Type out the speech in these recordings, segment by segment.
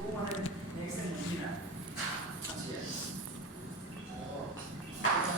요거는 넥슨 이나 같이 해.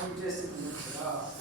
이 테스트 문제가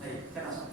네, 해놔서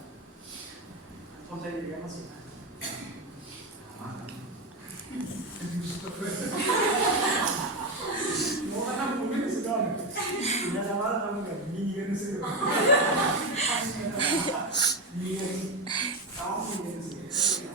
통째로 얘기하면서 뭐가 하면 모르겠어. 내가 말하는 거 미니언 쓰고 미니언 다음 미니언 쓰고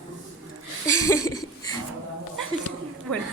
Bueno.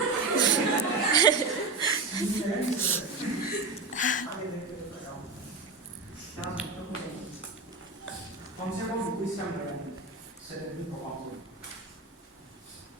검색어 루이스한 고양이 세대비 거왕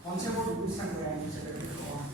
검색어 루이스한 고양이 세대비 거왕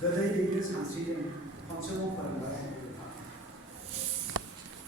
너희들에게 상시된 검색어 바람을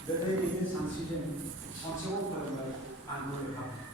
너희들에게 상시된 검색어 바람을 안고를 하고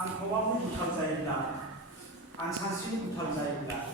안 거왕은 무탈자입니다. 안 산신이 무탈자입니다.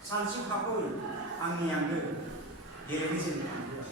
산신학을 안미양을 예리지는 않고요.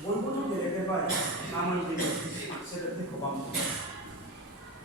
뭘부터 예리해봐야 암을 들면 세대비 거왕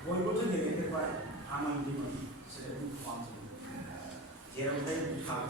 뭘부터 예리해봐야 암을 들면 세대비 거왕 예로부터 무탈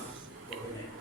거네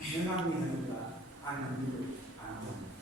능함이 하는가 안 하는 안 하는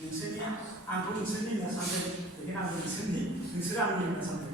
능선이 안고 능선이 나 상대 되게 안 능선이 능선이 나 상대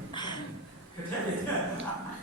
그렇게 해야 되나?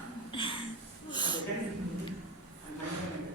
되게 안 가능해.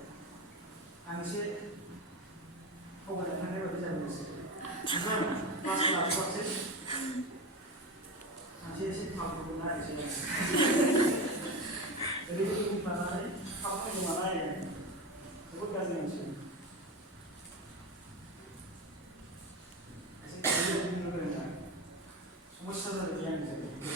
당시 혹은 한해가 되지 않았어요. 우선 마스크가 없었지. 당시에 신파구나 이제 그리고 만화에 파파구 만화에 그것까지는 지금.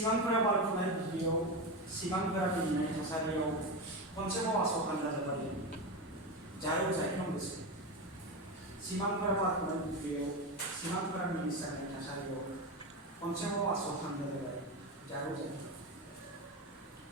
시간그라 발표는 비디오, 시간그라 비디오의 자사리오, 번째와 소환자들이 자료자의 형식. 시간그라 발표는 비디오, 시간그라 비디오의 자사리오, 번째와 소환자들이 자료자의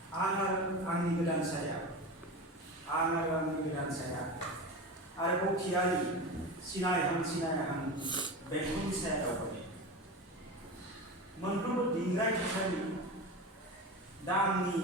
anal ang nibilan saya, anal ang nibilan saya. Arbo kiai sinayang bekun saya dapat. Menurut dingrai kasari dami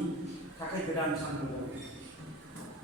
kakai gedan sanggulo.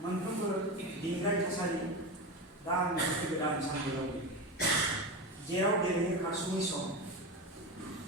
Menurut dingrai kasari dami kakai gedan sanggulo. Jauh dari kasumiso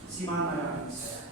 simana saya.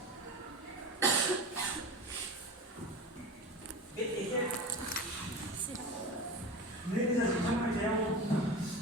Ini bisa sama saya mau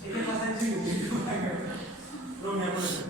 ini pasang sih gitu belum ya boleh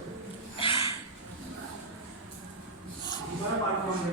gimana Pak Kong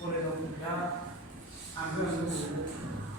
boleh dong ya ambil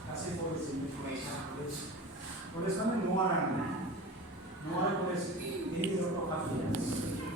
kasih polisi polisi kan nuaran polisi ini berapa kali ya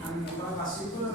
kami kasih ke